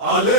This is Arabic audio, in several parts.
عليلي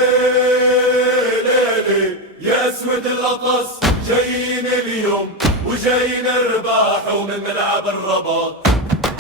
يا اسود القص جايين اليوم وجايين نرباح ومن ملعب الرباط.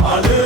عليلي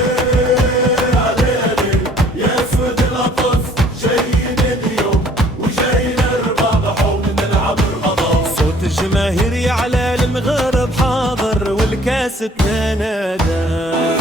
يا اسود القص جايين اليوم وجايين نرباح ومن ملعب الرباط. صوت الجماهير يعلى المغرب حاضر والكاس تنادى.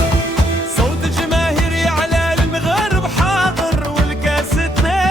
صوت الجماهير يعلى المغرب حاضر والكاس تنادى.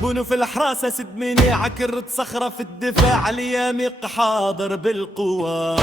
بونو في الحراسة سد منيع كرة صخرة في الدفاع اليامق حاضر بالقوة.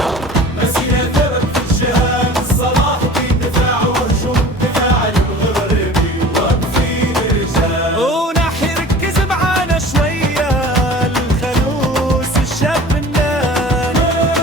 مسينا ثبت في الجهاد الصلاح في دفاع وهجوم دفاع المغربي واقفين رجال. وناحي ركز معانا شوية الخلوص الشاب النان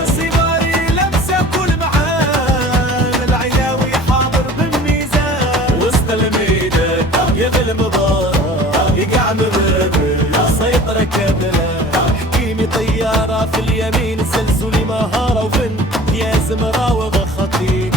صباري لمسة كل معان العلاوي حاضر بالميزان. وسط الميدان يغلى مباراة يقع مبرر سيطرة كاملة. حكيمي طيارة في اليمين سلسلي مهارة وفن يا زمراوغ خطير.